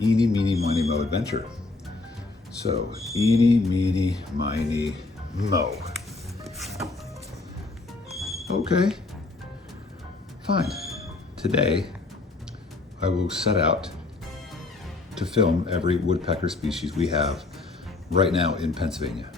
eeny, meeny, miny, mo adventure. So, eeny, meeny, miny, mo. Okay, fine. Today, I will set out to film every woodpecker species we have right now in Pennsylvania.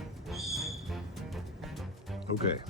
Okay,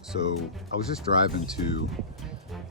so I was just driving to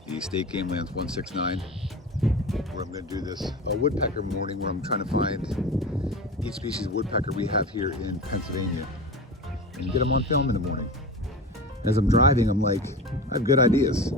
the State Game Lands 169, where I'm going to do this woodpecker morning, where I'm trying to find each species of woodpecker we have here in Pennsylvania and get them on film in the morning. As I'm driving, I'm like, I have good ideas.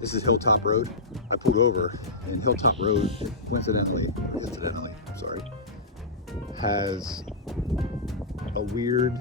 This is Hilltop Road. I pulled over, and Hilltop Road, incidentally, I'm sorry, has a weird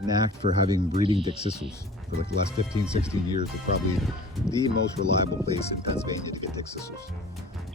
knack for having breeding dickcissels. For like the last 15, 16 years, it's probably the most reliable place in Pennsylvania to get dickcissels.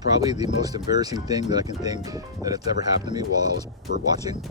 Probably the most embarrassing thing that I can think that it's ever happened to me while I was bird watching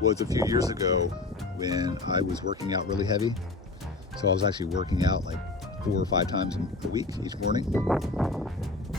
was a few years ago when I was working out really heavy. So I was actually working out like 4 or 5 times a week each morning.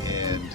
And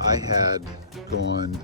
I had gone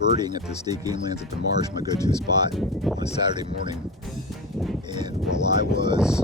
birding at the State Game Lands at the Marsh, my go-to spot, on a Saturday morning. And while I was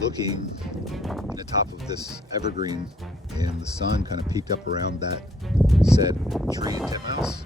looking in the top of this evergreen and the sun kind of peeked up around that said tree and titmouse,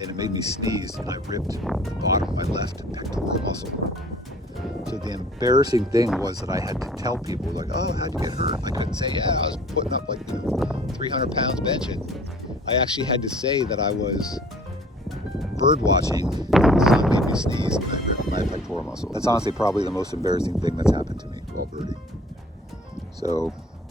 and it made me sneeze, and I ripped the bottom of my left pectoral muscle. So the embarrassing thing was that I had to tell people, like, oh, how'd you get hurt? I couldn't say, yeah, I was putting up like 300 pounds benching. I actually had to say that I was bird watching, and the sun made me sneeze, and I ripped my pectoral muscle. That's honestly probably the most embarrassing thing that's happened to me while birding. So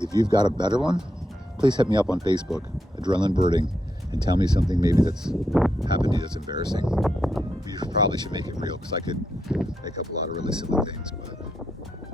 if you've got a better one, please hit me up on Facebook, Adrenaline Birding, and tell me something maybe that's happened to you that's embarrassing. You probably should make it real, because I could make up a lot of really silly things, but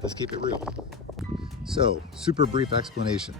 let's keep it real. So, super brief explanation.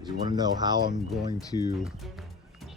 If you want to know how I'm going to,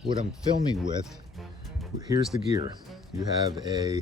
what I'm filming with, here's the gear. You have a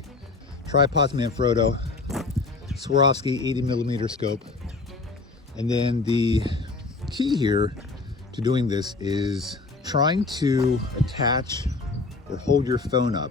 tripod Manfrotto, Swarovski 80mm scope, and then the key here to doing this is trying to attach or hold your phone up,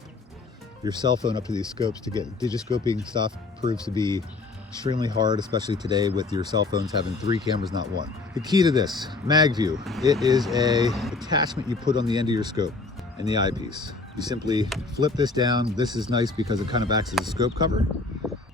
your cell phone up to these scopes. To get digiscoping stuff proves to be extremely hard, especially today with your cell phones having 3 cameras, not 1. The key to this, MagView, it is a attachment you put on the end of your scope and the eyepiece. You simply flip this down. This is nice because it kind of acts as a scope cover.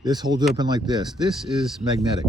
This holds open like this. This is magnetic.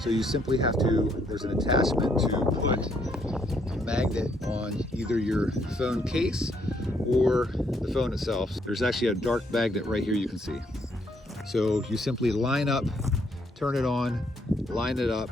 So you simply have to, there's an attachment to put a magnet on either your phone case or the phone itself. There's actually a dark magnet right here you can see. So you simply line up, turn it on, line it up,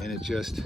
and it just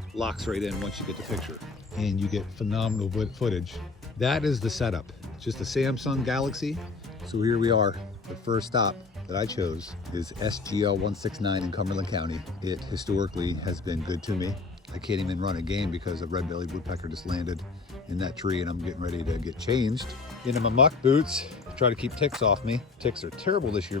locks right in once you get the picture. And you get phenomenal footage. That is the setup. It's just a Samsung Galaxy. So here we are. The first stop that I chose is SGL 169 in Cumberland County. It historically has been good to me. I can't even run a game because a red-bellied woodpecker just landed in that tree, and I'm getting ready to get changed into my muck boots to try to keep ticks off me. Ticks are terrible this year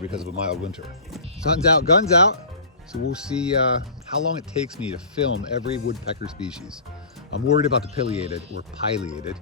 because of a mild winter. Sun's out, guns out. So we'll see how long it takes me to film every woodpecker species. I'm worried about the pileated or pileated,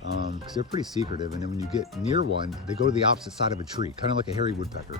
because they're pretty secretive, and then when you get near one, they go to the opposite side of a tree, kind of like a hairy woodpecker.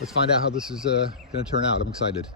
Let's find out how this is going to turn out. I'm excited.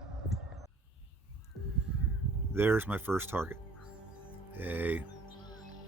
There's my first target, a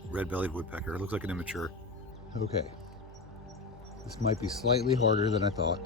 red-bellied woodpecker. It looks like an immature. Okay, this might be slightly harder than I thought.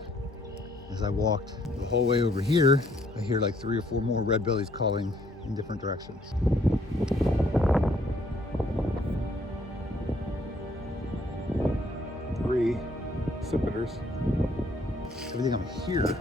As I walked the whole way over here, I hear like 3 or 4 more red-bellies calling in different directions. 3 sippeters. Everything I'm here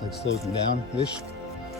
like slows me down-ish,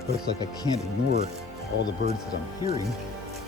but it's like I can't ignore all the birds that I'm hearing,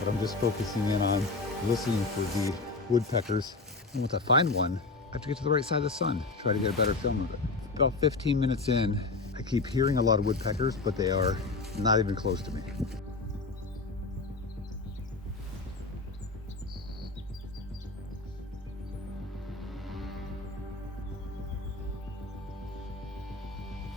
but I'm just focusing in on listening for the woodpeckers. And once I find one, I have to get to the right side of the sun, try to get a better film of it. About 15 minutes in, I keep hearing a lot of woodpeckers, but they are not even close to me.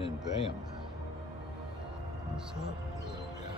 And then bam. What's up, little guy?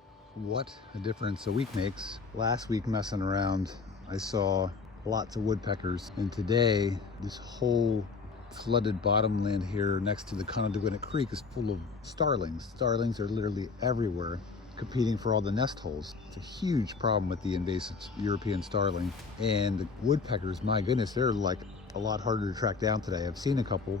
What a difference a week makes. Last week messing around, I saw lots of woodpeckers, and today this whole flooded bottomland here next to the Conneduinit Creek is full of starlings. Starlings are literally everywhere, competing for all the nest holes. It's a huge problem with the invasive European starling. And the woodpeckers, my goodness, they're like a lot harder to track down today. I've seen a couple.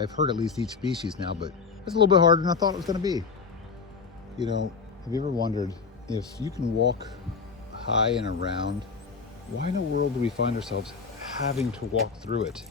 I've heard at least each species now, but it's a little bit harder than I thought it was gonna be. You know, have you ever wondered if you can walk high and around, why in the world do we find ourselves having to walk through it?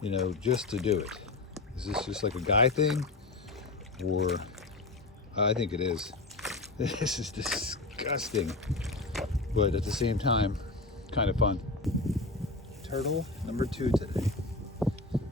You know, just to do it. Is this just like a guy thing? Or I think it is. This is disgusting, but at the same time, kind of fun. Turtle number 2 today.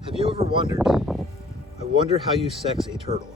Have you ever wondered, I wonder how you sex a turtle?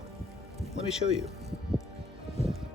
Let me show you.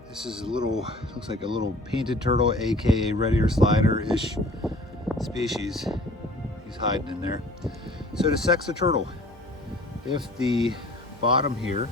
This is a little, looks like a little painted turtle, aka red ear slider-ish species. He's hiding in there. So to sex a turtle, if the bottom here,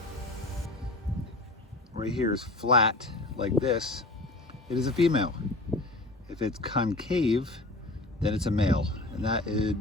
right here, is flat like this, it is a female. If it's concave, then it's a male, and that it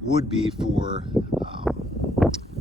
would be for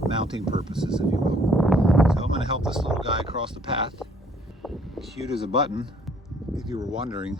mounting purposes, if you will. So I'm going to help this little guy across the path. Cute as a button. If you were wondering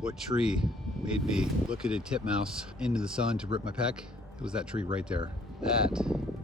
what tree made me look at a titmouse into the sun to rip my pec, it was that tree right there. That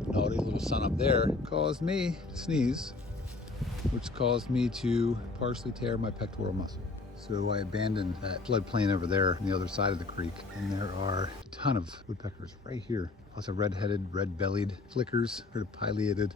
naughty little sun up there caused me to sneeze, which caused me to partially tear my pectoral muscle. So I abandoned that floodplain over there on the other side of the creek, and there are a ton of woodpeckers right here. Lots of red-headed, red-bellied flickers, sort of pileated.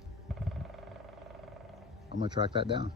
I'm gonna track that down.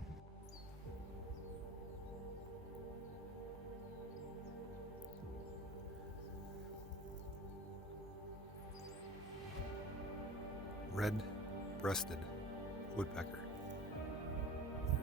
Red-breasted woodpecker.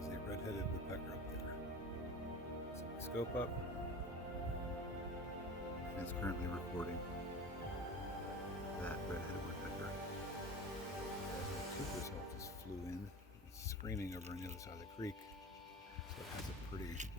There's a red-headed woodpecker up there. So we scope up, and it's currently recording that red-headed woodpecker. As a Cooper's hawk just flew in, screaming over on the other side of the creek. So it has a pretty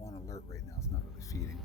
on alert right now. It's not really feeding.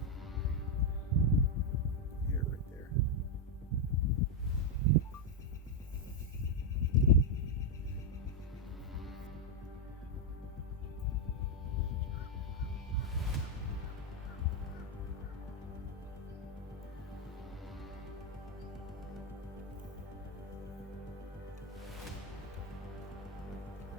Here, right there.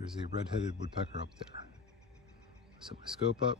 There's a red-headed woodpecker up there. Set my scope up,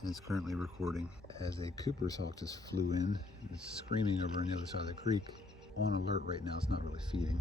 and it's currently recording. As a Cooper's hawk just flew in, it's screaming over on the other side of the creek. On alert right now, it's not really feeding.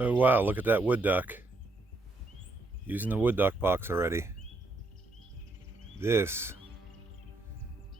Oh wow, look at that wood duck. Using the wood duck box already. This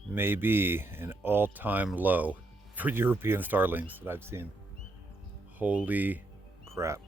may be an all-time low for European starlings that I've seen. Holy crap.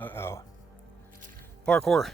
Uh-oh. Parkour.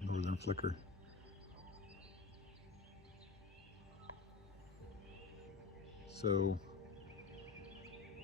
Northern flicker. So,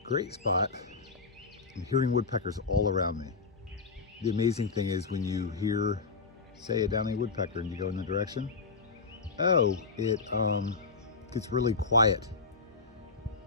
great spot. I'm hearing woodpeckers all around me. The amazing thing is when you hear, say, a Downy woodpecker and you go in the direction, it gets really quiet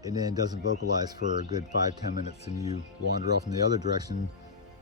and then doesn't vocalize for a good 5-10 minutes, and you wander off in the other direction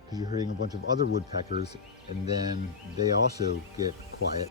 because you're hearing a bunch of other woodpeckers, and then they also get quiet.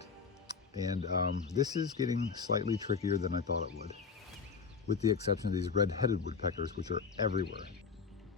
And this is getting slightly trickier than I thought it would, with the exception of these red-headed woodpeckers, which are everywhere.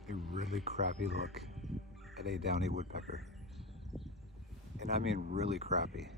A really crappy look at a Downy woodpecker. And I mean really crappy.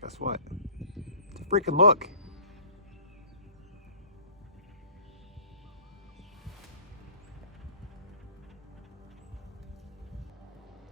Guess what? It's a freaking look.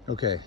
Okay,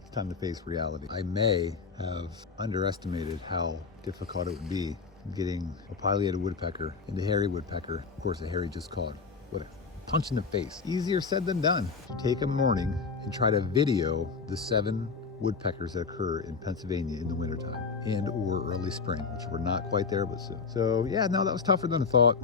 it's time to face reality. I may have underestimated how difficult it would be getting a pileated woodpecker into hairy woodpecker. Of course, a hairy just called. What a punch in the face. Easier said than done. Take a morning and try to video the 7 woodpeckers that occur in Pennsylvania in the wintertime and or early spring, which we're not quite there, but soon. So yeah, no, that was tougher than I thought.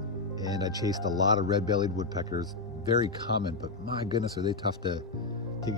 And I chased a lot of red-bellied woodpeckers. Very common, but my goodness, are they tough to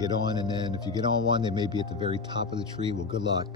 get on. And then if you get on one, they may be at the very top of the tree. Well, good luck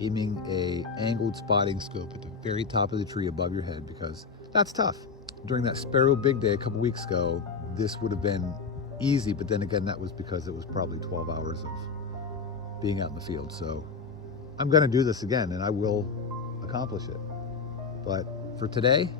aiming a angled spotting scope at the very top of the tree above your head, because that's tough. During that Sparrow Big Day a couple weeks ago, this would have been easy, but then again, that was because it was probably 12 hours of being out in the field. So I'm gonna do this again and I will accomplish it. But for today,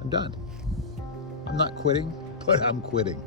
I'm done. I'm not quitting, but I'm quitting.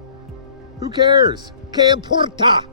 Who cares? Que importa?